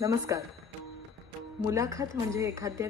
नमस्कार. मुलाखत म्हणजे एखाद्या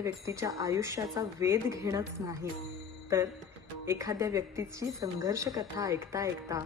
व्यक्तीच्या आयुष्याचा वेध घेणंच नाही, तर एखाद्या व्यक्तीची संघर्ष कथा ऐकता ऐकता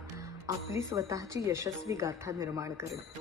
आपली स्वतःची यशस्वी गाथा निर्माण करणं.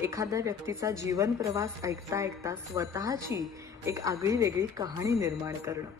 एखाद्या व्यक्तीचा जीवन प्रवास ऐकता ऐकता स्वतःची एक आगळी वेगळी कहाणी निर्माण करणं.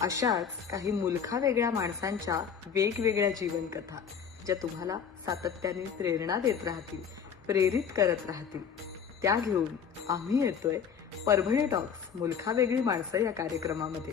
अशाच काही मुलखावेगळ्या माणसांच्या वेगवेगळ्या जीवनकथा ज्या तुम्हाला सातत्याने प्रेरणा देत राहतील, प्रेरित करत राहतील, त्या घेऊन आम्ही येतोय परभणी टॉक्स मुलखावेगळी माणसं या कार्यक्रमामध्ये.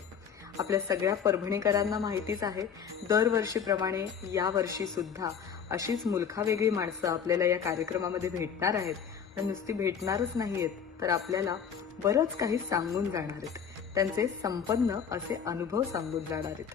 आपल्या सगळ्या परभणीकरांना माहितीच आहे, दरवर्षीप्रमाणे यावर्षी सुद्धा अशीच मुलखावेगळी माणसं आपल्याला या कार्यक्रमामध्ये भेटणार आहेत. आणि नुसती भेटणारच नाहीयेत, तर आपल्याला बरंच काही सांगून जाणार आहेत. त्यांचे संपन्न असे अनुभव सांगून जाणार आहेत.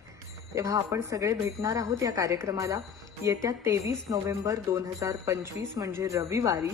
तेव्हा आपण सगळे भेटणार आहोत या कार्यक्रमाला येत्या 23 नोव्हेंबर 2025 म्हणजे रविवारी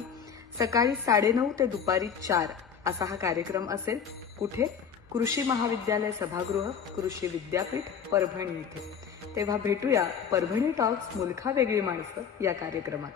सकाळी 9:30 ते दुपारी 4 असा हा कार्यक्रम असेल. कुठे? कृषी महाविद्यालय सभागृह, कृषी विद्यापीठ, परभणी इथे. तेव्हा भेटूया परभणी टॉक्स मुलखावेगळी माणसं या कार्यक्रमात.